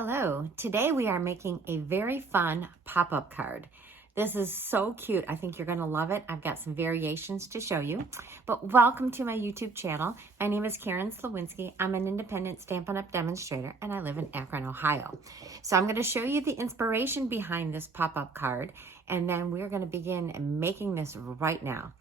Hello, today we are making a very fun pop-up card. This is so cute. I think you're going to love it. I've got some variations to show you. But welcome to my YouTube channel. My name is Karen Slawinski. I'm an independent Stampin' Up! Demonstrator and I live in Akron, Ohio. So I'm going to show you the inspiration behind this pop-up card and then we're going to begin making this right now.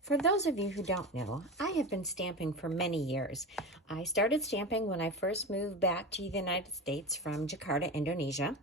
For those of you who don't know, I have been stamping for many years. I started stamping when I first moved back to the United States from Jakarta, Indonesia,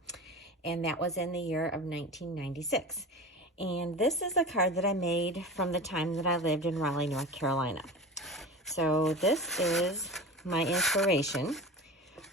and that was in the year of 1996. And this is a card that I made from the time that I lived in Raleigh, North Carolina. So this is my inspiration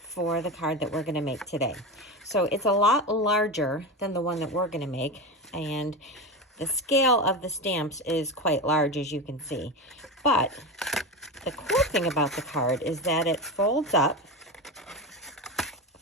for the card that we're going to make today. So it's a lot larger than the one that we're going to make, and the scale of the stamps is quite large, as you can see. But the cool thing about the card is that it folds up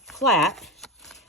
flat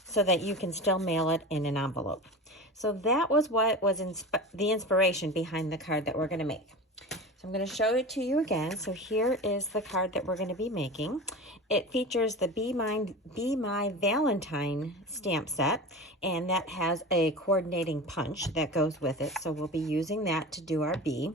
so that you can still mail it in an envelope. So that was what was the inspiration behind the card that we're going to make. So I'm going to show it to you again. So here is the card that we're going to be making. It features the Bee My Valentine stamp set, and that has a coordinating punch that goes with it. So we'll be using that to do our bee.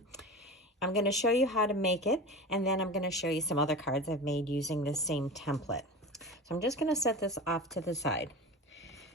I'm going to show you how to make it, and then I'm going to show you some other cards I've made using this same template. So I'm just going to set this off to the side.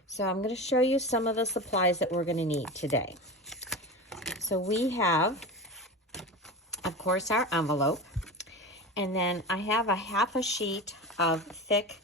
So I'm going to show you some of the supplies that we're going to need today. So we have, of course, our envelope, and then I have a half a sheet of thick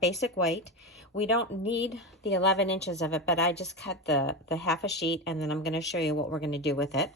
basic white. We don't need the 11 inches of it, but I just cut the half a sheet, and then I'm going to show you what we're going to do with it.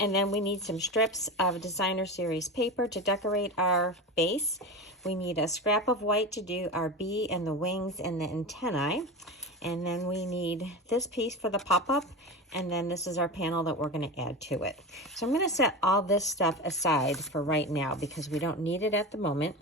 And then we need some strips of designer series paper to decorate our base. We need a scrap of white to do our bee and the wings and the antennae. And then we need this piece for the pop-up, and then this is our panel that we're going to add to it. So I'm going to set all this stuff aside for right now because we don't need it at the moment.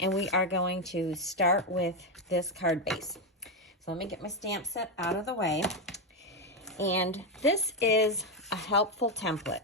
And we are going to start with this card base. So let me get my stamp set out of the way. And this is a helpful template.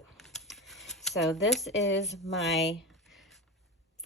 So this is my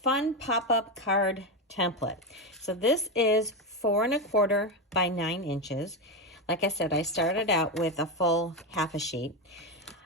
fun pop-up card template. So this is 4 1/4 by 9 inches. Like I said, I started out with a full half a sheet.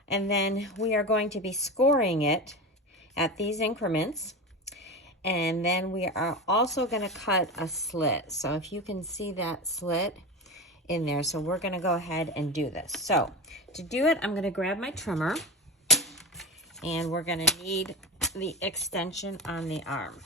And then we are going to be scoring it at these increments. And then we are also going to cut a slit. So if you can see that slit in there. So we're going to go ahead and do this. So to do it, I'm going to grab my trimmer. And we're going to need the extension on the arm.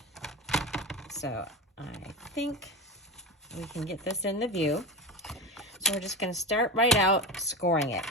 So I think we can get this in the view. So we're just going to start right out scoring it.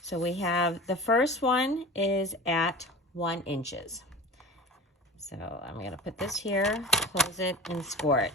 So we have the first one is at 1 inches. So I'm going to put this here, close it, and score it.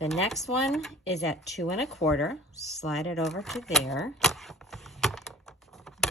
The next one is at 2 1/4. Slide it over to there.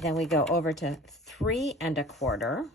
Then we go over to 3 1/4.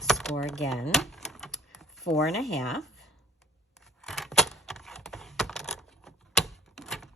Score again. 4 1/2.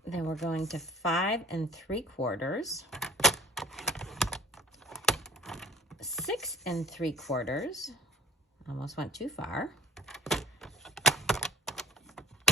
Then we're going to 5 3/4. 6 3/4. Almost went too far.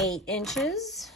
8 inches.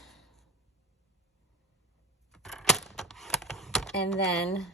And then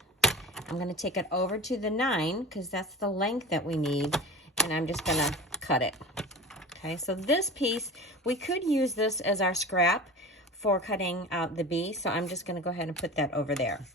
I'm going to take it over to the 9 because that's the length that we need. And I'm just going to cut it. Okay, so this piece, we could use this as our scrap for cutting out the bee. So I'm just going to go ahead and put that over there.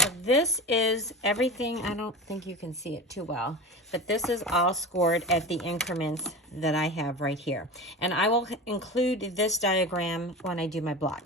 So this is everything. I don't think you can see it too well, but this is all scored at the increments that I have right here. And I will include this diagram when I do my blog.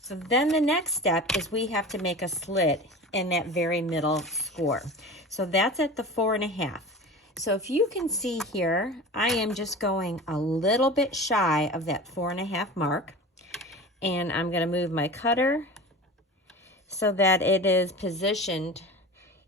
So then the next step is we have to make a slit in that very middle score. So that's at the 4 1/2. So if you can see here, I am just going a little bit shy of that 4 1/2 mark. And I'm going to move my cutter so that it is positioned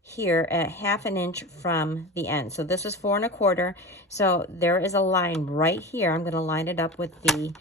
here at 1/2 inch from the end. So this is 4 1/4. So there is a line right here. I'm going to line it up with the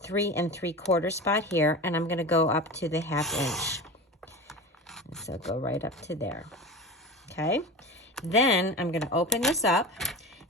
3 3/4 spot here, and I'm going to go up to the 1/2 inch. And so go right up to there. Okay. Then I'm going to open this up,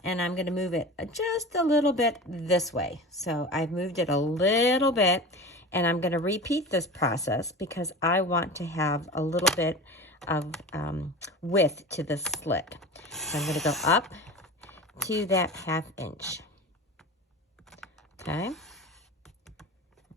and I'm going to move it just a little bit this way. So I've moved it a little bit, and I'm going to repeat this process because I want to have a little bit of width to the slit. So I'm going to go up to that 1/2 inch. Okay.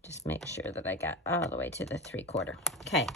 Just make sure that I got all the way to the 3/4. Okay.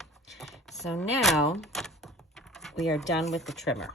So now we are done with the trimmer.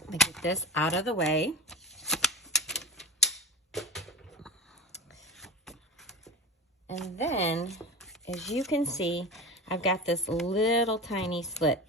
Let me get this out of the way. And then, as you can see, I've got this little tiny slit.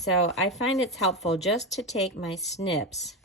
So I find it's helpful just to take my snips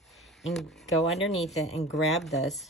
and go underneath it and grab this.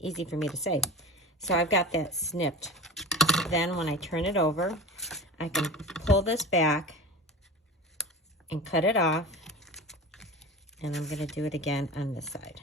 Easy for me to say. So I've got that snipped. Then when I turn it over, I can pull this back and cut it off. And I'm going to do it again on this side.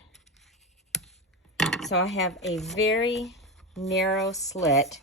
So I have a very narrow slit,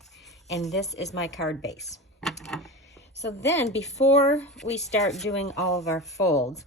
and this is my card base. So then before we start doing all of our folds,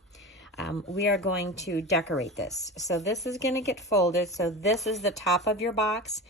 we are going to decorate this. So this is going to get folded. So this is the top of your box.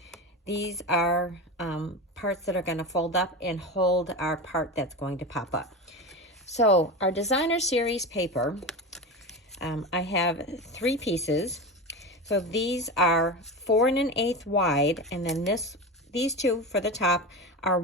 These are parts that are going to fold up and hold our part that's going to pop up. So our designer series paper, I have 3 pieces. So these are 4 1/8 wide, and then these 2 for the top are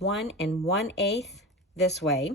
1 1/8 this way.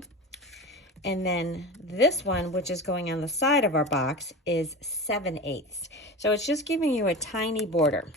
And then this one, which is going on the side of our box, is 7/8. So it's just giving you a tiny border.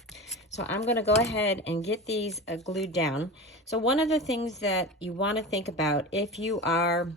So I'm going to go ahead and get these glued down. So one of the things that you want to think about if you are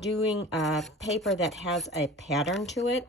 doing a paper that has a pattern to it,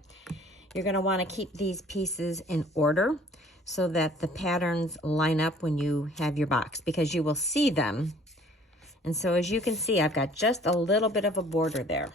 you're going to want to keep these pieces in order so that the patterns line up when you have your box, because you will see them. And so as you can see, I've got just a little bit of a border there.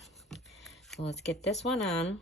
So let's get this one on.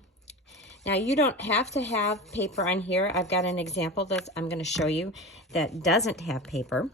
Now you don't have to have paper on here. I've got an example that I'm going to show you that doesn't have paper.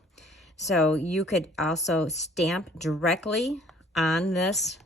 So you could also stamp directly on this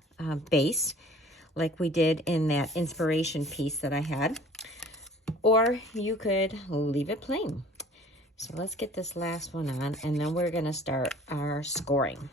base like we did in that inspiration piece that I had. Or you could leave it plain. So let's get this last one on, and then we're going to start our scoring.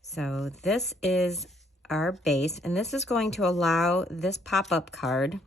So this is our base, and this is going to allow this pop-up card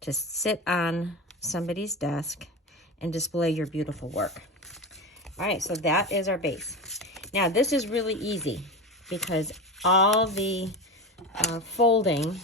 to sit on somebody's desk and display your beautiful work. All right, so that is our base. Now this is really easy because all the folding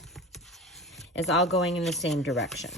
is all going in the same direction.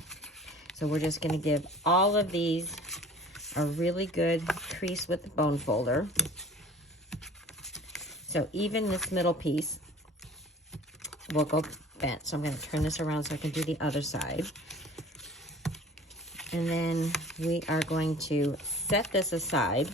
So we're just going to give all of these a really good crease with the bone folder. So even this middle piece will go bent. So I'm going to turn this around so I can do the other side. And then we are going to set this aside,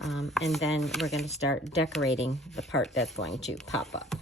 and then we're going to start decorating the part that's going to pop up.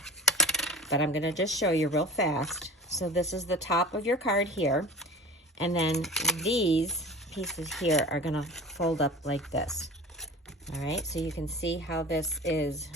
But I'm going to just show you real fast. So this is the top of your card here, and then these pieces here are going to fold up like this. All right, so you can see how this is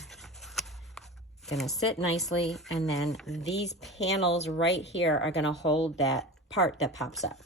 going to sit nicely, and then these panels right here are going to hold that part that pops up.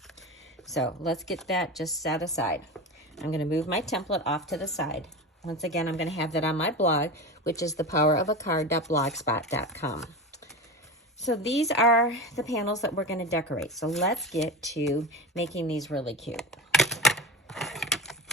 So let's get that just set aside. I'm going to move my template off to the side. Once again, I'm going to have that on my blog, which is thepowerofacard.blogspot.com. So these are the panels that we're going to decorate. So let's get to making these really cute.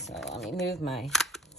So let me move my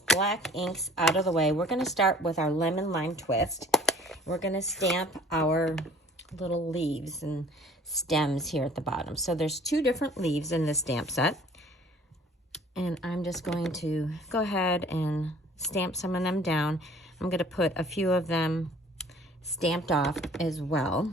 black inks out of the way. We're going to start with our lemon lime twist. We're going to stamp our little leaves and stems here at the bottom. So there's 2 different leaves in this stamp set. And I'm just going to go ahead and stamp some of them down. I'm going to put a few of them stamped off as well.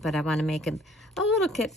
But I want to make them a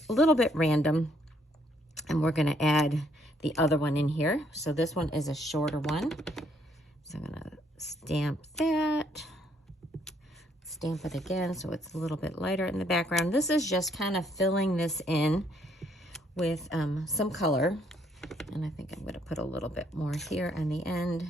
little bit random. And we're going to add the other one in here. So this one is a shorter one. So I'm going to stamp that. Stamp it again so it's a little bit lighter in the background. This is just kind of filling this in with some color. And I think I'm going to put a little bit more here on the end.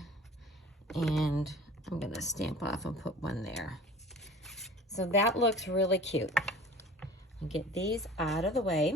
And I'm going to stamp off and put one there. So that looks really cute. I'll get these out of the way.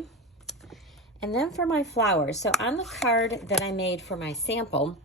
And then for my flowers, so on the card that I made for my sample,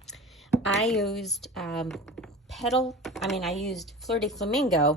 I used I used Fleur de Flamingo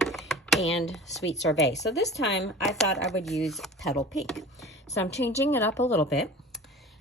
and Sweet Sorbet. So this time I thought I would use Petal Pink. So I'm changing it up a little bit.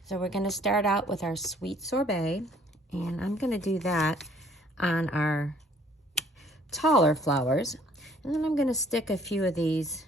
So we're gonna start out with our Sweet Sorbet, and I'm gonna do that on our taller flowers. And then I'm gonna stick a few of these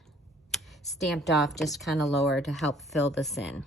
stamped off just kind of lower to help fill this in.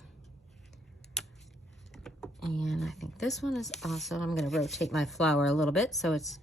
And I think this one is also, I'm going to rotate my flower a little bit so it's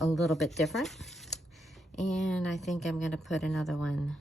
a little bit different. And I think I'm going to put another one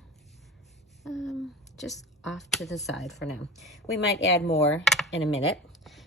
just off to the side for now. We might add more in a minute.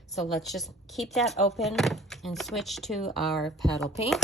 So let's just keep that open and switch to our Petal Pink.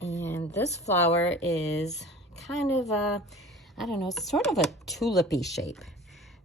And this flower is kind of a, I don't know, it's sort of a tulipy shape.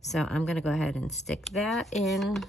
So I'm going to go ahead and stick that in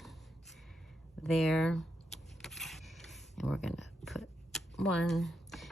there. And we're going to put one.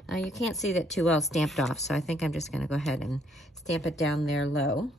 Now you can't see that too well stamped off, so I think I'm just going to go ahead and stamp it down there low.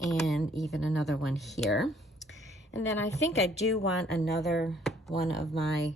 And even another one here. And then I think I do want another one of my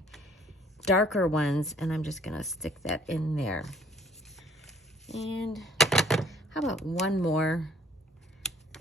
darker ones, and I'm just going to stick that in there. And how about one more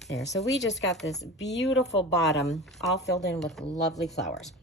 there? So we just got this beautiful bottom all filled in with lovely flowers.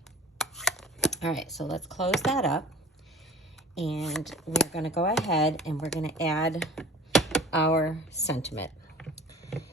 All right, so let's close that up. And we're gonna go ahead and we're gonna add our sentiment.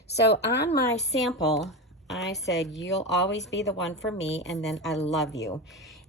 So on my sample, I said, you'll always be the one for me, and then I love you.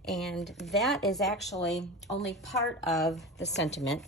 And that is actually only part of the sentiment.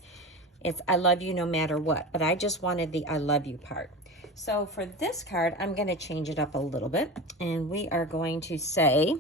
It's I love you no matter what, but I just wanted the I love you part. So for this card, I'm going to change it up a little bit, and we are going to say,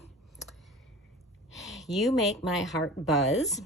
you make my heart buzz.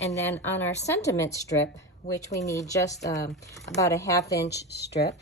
And then on our sentiment strip, which we need just about a 1/2 inch strip,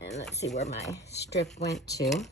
and let's see where my strip went to.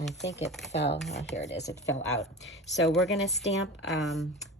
I think it fell, oh, here it is, it fell out. So we're going to stamp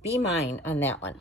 Be Mine on that one.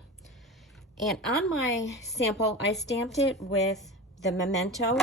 And on my sample, I stamped it with the Memento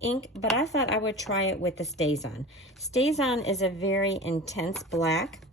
ink, but I thought I would try it with the StazOn. StazOn is a very intense black,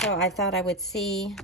so I thought I would see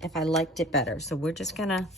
if I liked it better. So we're just gonna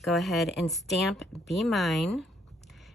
go ahead and stamp Be Mine,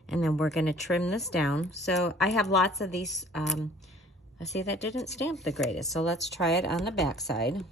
and then we're gonna trim this down. So I have lots of these, I see that didn't stamp the greatest, so let's try it on the back side.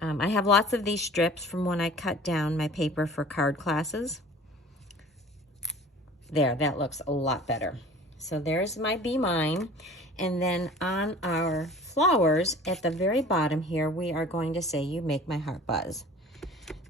I have lots of these strips from when I cut down my paper for card classes. There, that looks a lot better. So there's my Be Mine. And then on our flowers at the very bottom here, we are going to say, you make my heart buzz.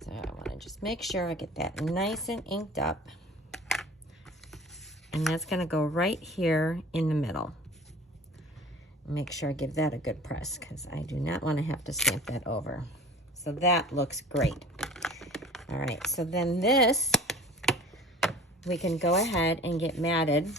So I want to just make sure I get that nice and inked up. And that's going to go right here in the middle. Make sure I give that a good press, because I do not want to have to stamp that over. So that looks great. All right, so then this, we can go ahead and get matted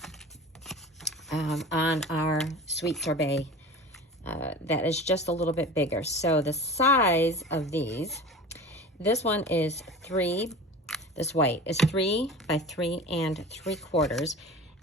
on our Sweet Sorbet. That is just a little bit bigger. So the size of these, this one is 3, this white is 3 by 3 3/4.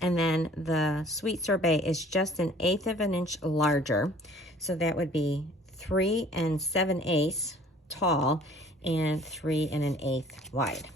And then the Sweet Sorbet is just 1/8 of an inch larger. So that would be 3 7/8 tall and 3 1/8 wide.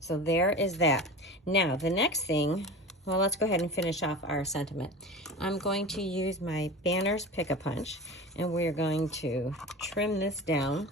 So there is that. Now the next thing, well, let's go ahead and finish off our sentiment. I'm going to use my Banners Pick-a-Punch, and we're going to trim this down.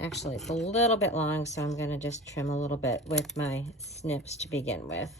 Actually, it's a little bit long, so I'm going to just trim a little bit with my snips to begin with.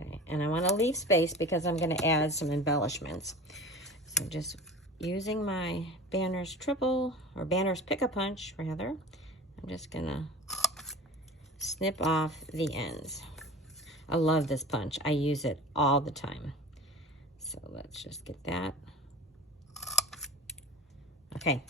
Okay, and I want to leave space because I'm going to add some embellishments. So just using my Banners Pick-a-Punch, rather, I'm just going to snip off the ends. I love this punch. I use it all the time. So let's just get that. Okay,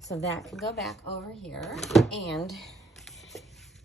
so that can go back over here. And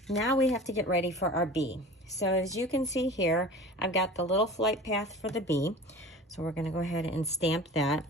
now we have to get ready for our bee. So as you can see here, I've got the little flight path for the bee. So we're going to go ahead and stamp that.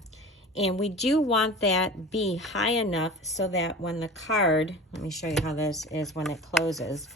And we do want that bee high enough so that when the card, let me show you how this is when it closes.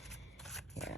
Here,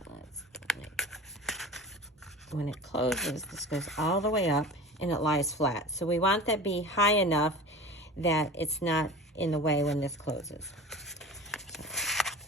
when it closes, this goes all the way up, and it lies flat. So we want that bee high enough that it's not in the way when this closes.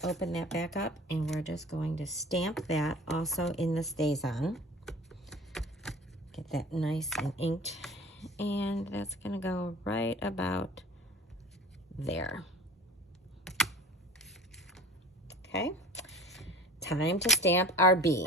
So open that back up, and we're just going to stamp that also in the StazOn. Get that nice and inked, and that's gonna go right about there. Okay, time to stamp our bee.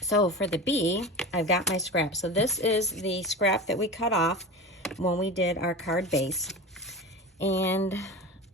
So for the bee, I've got my scrap. So this is the scrap that we cut off when we did our card base. And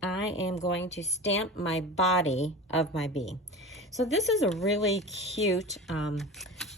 I am going to stamp my body of my bee. So this is a really cute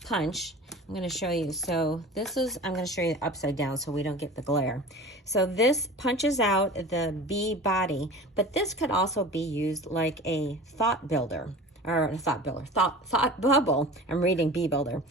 punch. I'm going to show you. So this is, I'm going to show you upside down so we don't get the glare. So this punches out the bee body, but this could also be used like a thought builder, or a thought builder, thought bubble. I'm reading bee builder.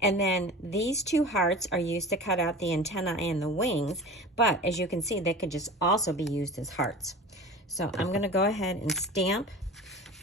And then these two hearts are used to cut out the antenna and the wings, but as you can see, they could just also be used as hearts. So I'm going to go ahead and stamp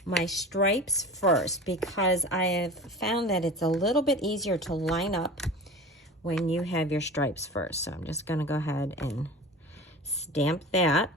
my stripes first, because I have found that it's a little bit easier to line up when you have your stripes first. So I'm just going to go ahead and stamp that.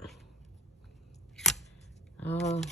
Oh,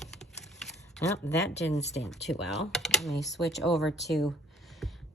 well, that didn't stamp too well. Let me switch over to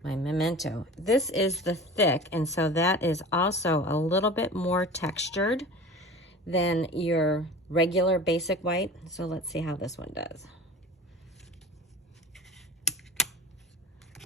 my memento. This is the thick, and so that is also a little bit more textured than your regular basic white. So let's see how this one does.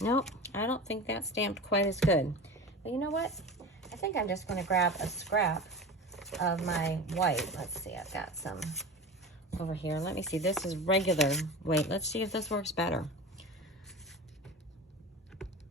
Nope, I don't think that stamped quite as good. But you know what? I think I'm just going to grab a scrap of my white. Let's see, I've got some over here. Let me see, this is regular white. Let's see if this works better.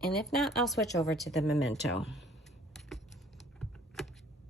And if not, I'll switch over to the memento.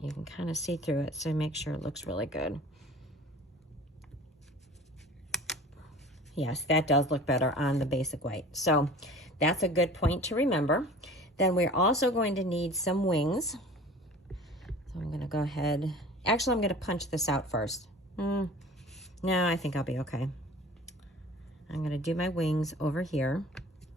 You can kind of see through it, so make sure it looks really good. Yes, that does look better on the basic white. So that's a good point to remember. Then we're also going to need some wings. So I'm going to go ahead. Actually, I'm going to punch this out first. No, I think I'll be okay. I'm going to do my wings over here.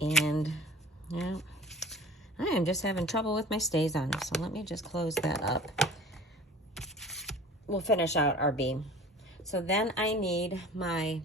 And yeah, I am just having trouble with my StazOn. So let me just close that up. We'll finish out our bee. So then I need my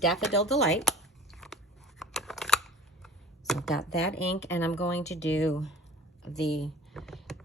Daffodil Delight. So I've got that ink, and I'm going to do the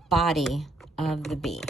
body of the bee.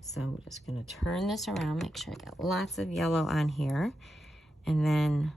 So I'm just going to turn this around, make sure I got lots of yellow on here. And then,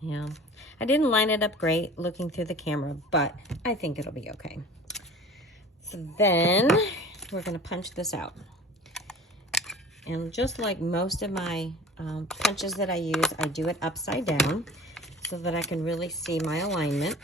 yeah, I didn't line it up great looking through the camera, but I think it'll be okay. So then we're going to punch this out. And just like most of my punches that I use, I do it upside down so that I can really see my alignment.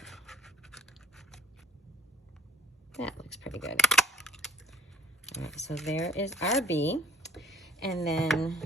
That looks pretty good. All right, so there is our bee. And then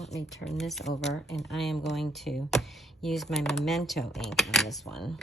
let me turn this over, and I am going to use my memento ink on this one.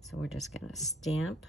So we're just going to stamp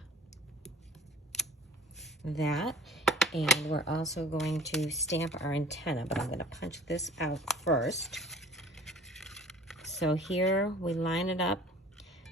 that. And we're also going to stamp our antenna, but I'm going to punch this out first. So here we line it up.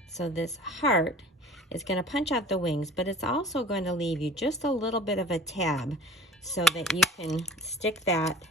So this heart is going to punch out the wings, but it's also going to leave you just a little bit of a tab so that you can stick that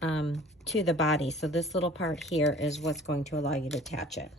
to the body. So this little part here is what's going to allow you to attach it.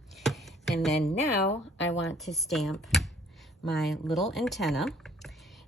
And then now I want to stamp my little antenna.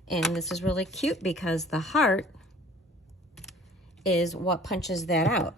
And this is really cute because the heart is what punches that out.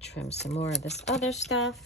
Trim some more of this other stuff.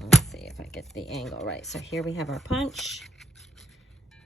Let's see if I get the angle right. So here we have our punch.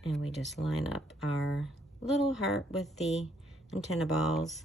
And we just line up our little heart with the antenna balls.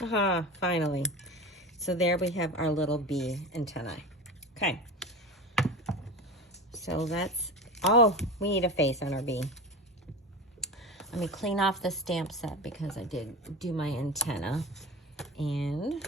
Aha, finally. So there we have our little bee antenna. Okay. So that's, oh, we need a face on our bee. Let me clean off the stamp set because I did do my antenna. And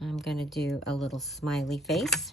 I'm going to do a little smiley face.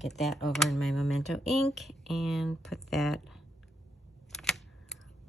Get that over in my memento ink and put that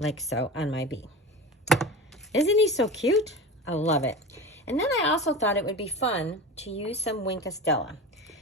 like so on my bee. Isn't he so cute? I love it. And then I also thought it would be fun to use some Wink Estella.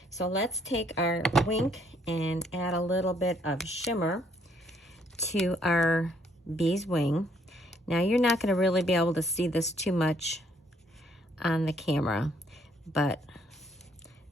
So let's take our Wink and add a little bit of shimmer to our bee's wing. Now you're not going to really be able to see this too much on the camera, but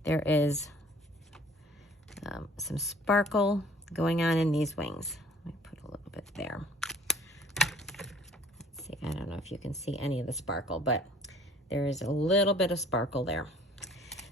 there is some sparkle going on in these wings. Let me put a little bit there. Let's see, I don't know if you can see any of the sparkle, but there is a little bit of sparkle there.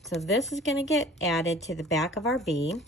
So this is going to get added to the back of our bee,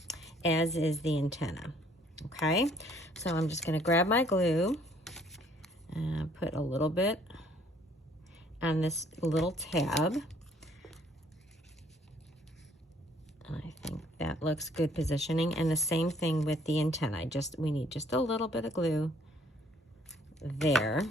as is the antenna. Okay, so I'm just going to grab my glue and put a little bit on this little tab. I think that looks good positioning, and the same thing with the antenna. We need just a little bit of glue there,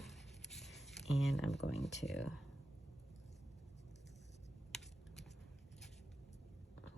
and I'm going to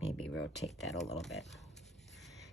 maybe rotate that a little bit.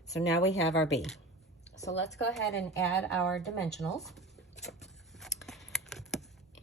So now we have our bee. So let's go ahead and add our dimensionals.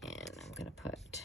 And I'm going to put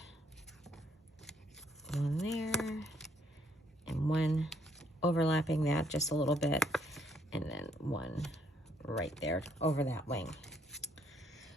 one there and one overlapping that just a little bit, and then one right there over that wing.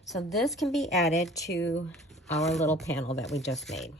So this can be added to our little panel that we just made.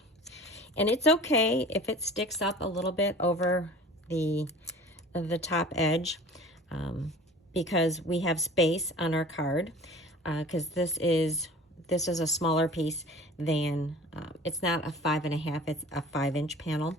And it's okay if it sticks up a little bit over the top edge, because we have space on our card, because this is a smaller piece than, it's not a 5.5, it's a 5-inch panel.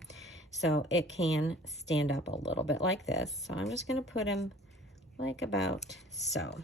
So it can stand up a little bit like this. So I'm just going to put him like about so.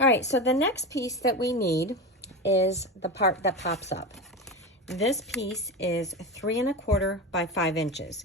All right, so the next piece that we need is the part that pops up. This piece is 3 1/4 by 5 inches.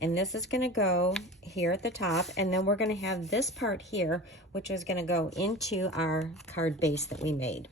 And this is going to go here at the top, and then we're going to have this part here, which is going to go into our card base that we made.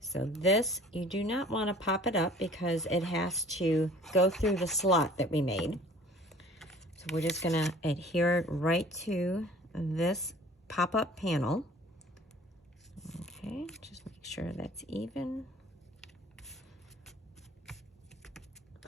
So this, you do not want to pop it up because it has to go through the slot that we made. So we're just going to adhere it right to this pop-up panel. Okay, just make sure that's even.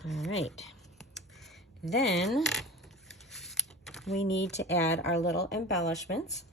All right. Then we need to add our little embellishments,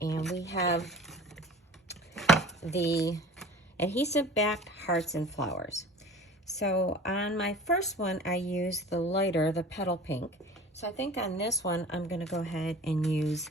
and we have the adhesive backed hearts and flowers. So on my first one, I used the lighter, the petal pink. So I think on this one, I'm going to go ahead and use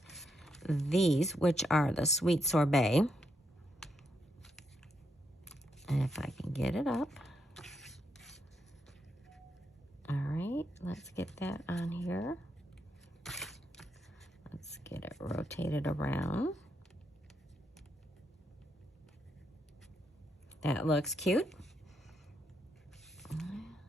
these, which are the Sweet Sorbet. And if I can get it up. All right, let's get that on here. Let's get it rotated around. That looks cute. I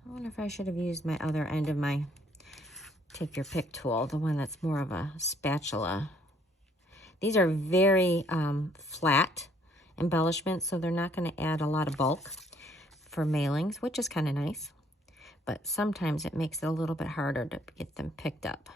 wonder if I should have used my other end of my take your pick tool, the one that's more of a spatula. These are very flat embellishments, so they're not going to add a lot of bulk for mailings, which is kind of nice. But sometimes it makes it a little bit harder to get them picked up.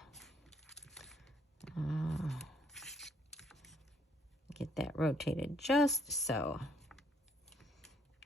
Get that rotated just so.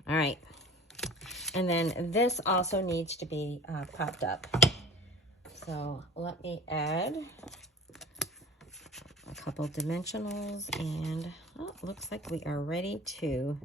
All right. And then this also needs to be popped up. So let me add a couple dimensionals, and it looks like we are ready to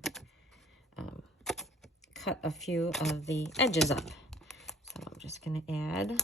cut a few of the edges up. So I'm just going to add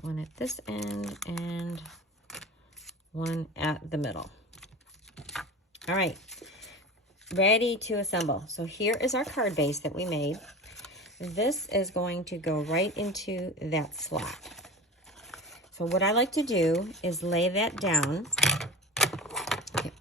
one at this end and one at the middle. All right, ready to assemble. So here is our card base that we made. This is going to go right into that slot. So what I like to do is lay that down, okay,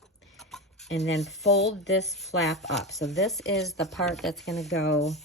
and then fold this flap up. So this is the part that's going to go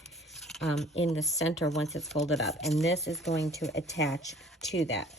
in the center once it's folded up, and this is going to attach to that.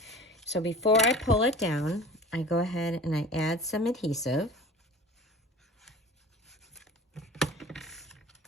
So before I pull it down, I go ahead and I add some adhesive,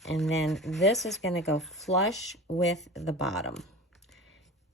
and then this is going to go flush with the bottom,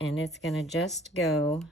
and it's going to just go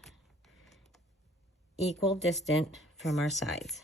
equal distant from our sides.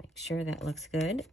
Make sure that looks good.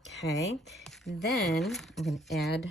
Okay, then I'm going to add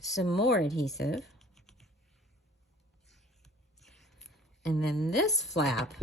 some more adhesive. And then this flap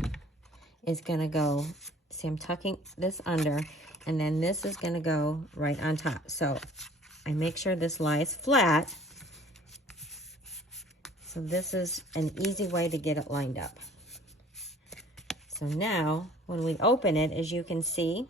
is going to go, see, I'm tucking this under, and then this is going to go right on top. So I make sure this lies flat. So this is an easy way to get it lined up. So now when we open it, as you can see,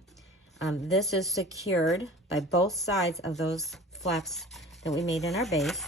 this is secured by both sides of those flaps that we made in our base.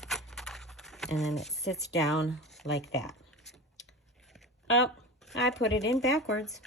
And then it sits down like that. Oh, I put it in backwards.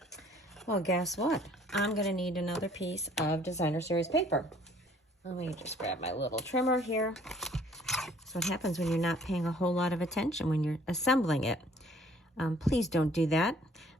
Well, guess what? I'm going to need another piece of designer series paper. Let me just grab my little trimmer here. That's what happens when you're not paying a whole lot of attention when you're assembling it. Please don't do that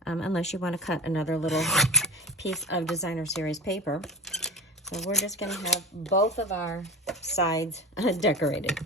unless you want to cut another little piece of designer series paper. So we're just going to have both of our sides decorated.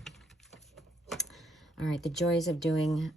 All right, the joys of doing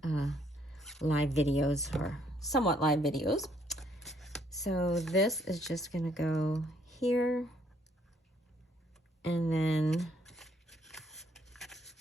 live videos, or somewhat live videos. So this is just going to go here, and then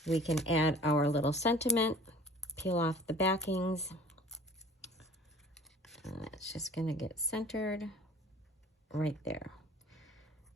we can add our little sentiment, peel off the backings, and that's just going to get centered right there.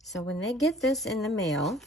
So when they get this in the mail,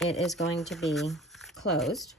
it is going to be closed.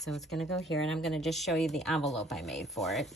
So it's going to go here, and I'm going to just show you the envelope I made for it.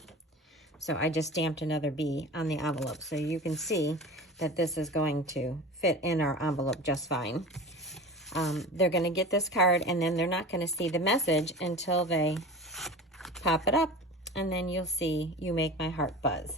So I just stamped another B on the envelope, so you can see that this is going to fit in our envelope just fine. They're going to get this card, and then they're not going to see the message until they pop it up, and then you'll see "You Make My Heart Buzz."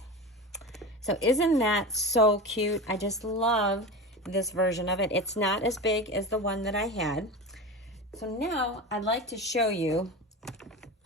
So isn't that so cute? I just love this version of it. It's not as big as the one that I had. So now I'd like to show you,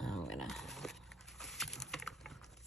I'm going to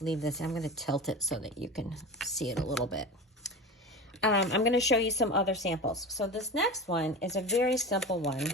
leave this, I'm going to tilt it so that you can see it a little bit. I'm going to show you some other samples. So this next one is a very simple one,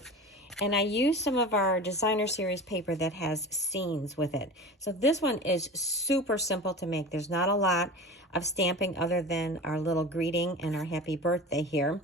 and I use some of our designer series paper that has scenes with it. So this one is super simple to make. There's not a lot of stamping other than our little greeting and our happy birthday here.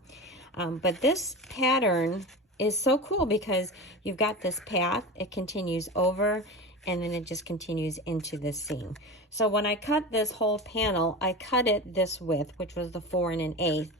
But this pattern is so cool because you've got this path, it continues over, and then it just continues into this scene. So when I cut this whole panel, I cut it this width, which was the 4 1/8.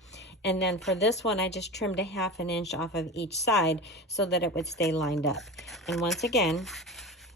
And then for this one, I just trimmed a 1/2 inch off of each side so that it would stay lined up. And once again,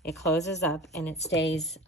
it closes up and it stays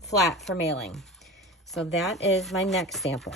flat for mailing. So that is my next sample.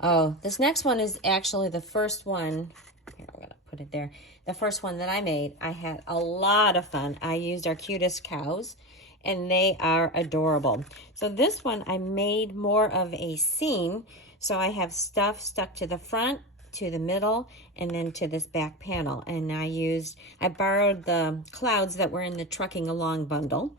Oh, this next one is actually the first one. Here, I'm gonna put it there. The first one that I made, I had a lot of fun. I used our cutest cows, and they are adorable. So this one, I made more of a scene. So I have stuff stuck to the front, to the middle, and then to this back panel. And I borrowed the clouds that were in the Trucking Along bundle.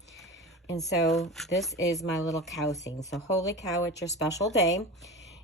And so this is my little cow scene. So holy cow, it's your special day.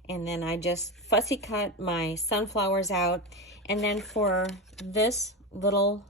And then I just fussy cut my sunflowers out. And then for this little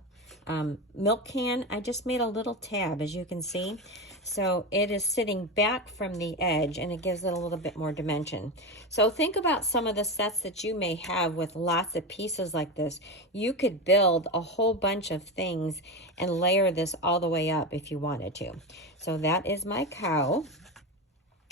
milk can, I just made a little tab, as you can see. So it is sitting back from the edge, and it gives it a little bit more dimension. So think about some of the sets that you may have with lots of pieces like this. You could build a whole bunch of things and layer this all the way up if you wanted to. So that is my cow.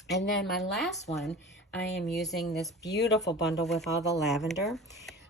And then my last one, I am using this beautiful bundle with all the lavender.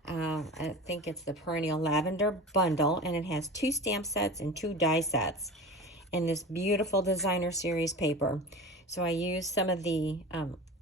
I think it's the Perennial Lavender Bundle, and it has 2 stamp sets and 2 die sets in this beautiful designer series paper. So I used some of the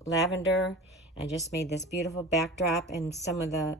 lavender, and I just made this beautiful backdrop, and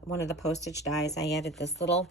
one of the postage dies. I added this little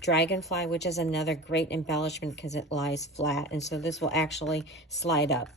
dragonfly, which is another great embellishment because it lies flat, and so this will actually slide up.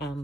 A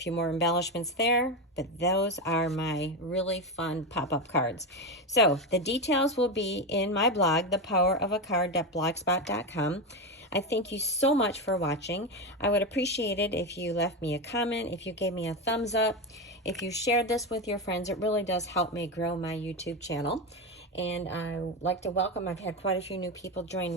few more embellishments there, but those are my really fun pop-up cards. So the details will be in my blog, thepowerofacard.blogspot.com. I thank you so much for watching. I would appreciate it if you left me a comment, if you gave me a thumbs up, if you shared this with your friends. It really does help me grow my YouTube channel. And I would like to welcome, I've had quite a few new people join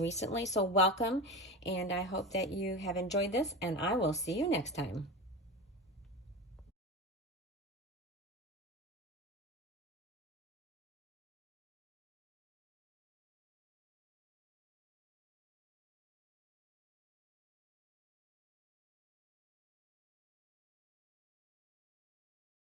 recently, so welcome. And I hope that you have enjoyed this, and I will see you next time.